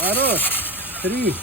Хорош. 3.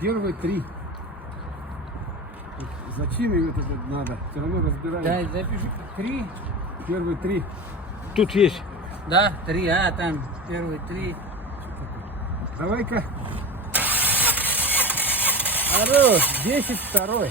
Первые 3. Зачем им это надо? Все равно разбираем. Да, запиши 3. Первые 3. Тут есть. Да, 3, там первые 3. Давай-ка. Хорош. 10 второй.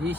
10.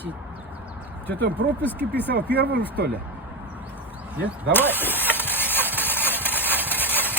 Что там пропуски писал? Первым что ли? Нет? Давай.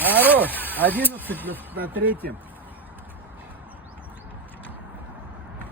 Хорош. 11 на третьем.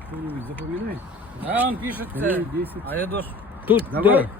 Кто-нибудь запоминает? Да, он пишет. 3, 10. А я дош. Тут, Давай. да.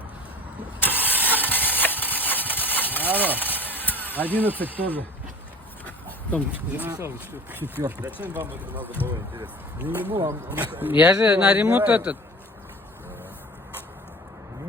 Хорош. 11 тоже. Там записал. Четвертый. Зачем вам это надо было, интересно? Не ему, Я же на ремонт этот.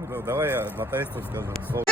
Ну, давай я на тесту скажу.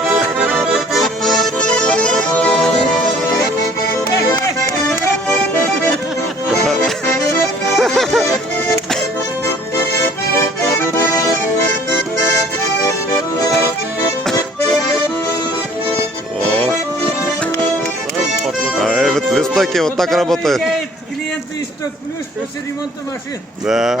А в Востоке вот так работает. Клиенты из 100 плюс после ремонта машин. Да.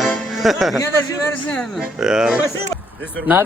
Я даже версия. Я-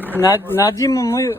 На Диму мы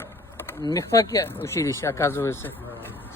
в Мехфаке учились, оказывается.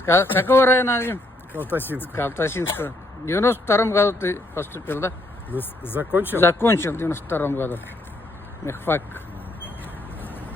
Какого района, Дим? Калтасинск. Калтасинского. В 92-м году ты поступил, да? Закончил? Закончил в 92-м году. Мехфак.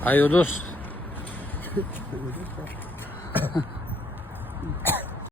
Айудос.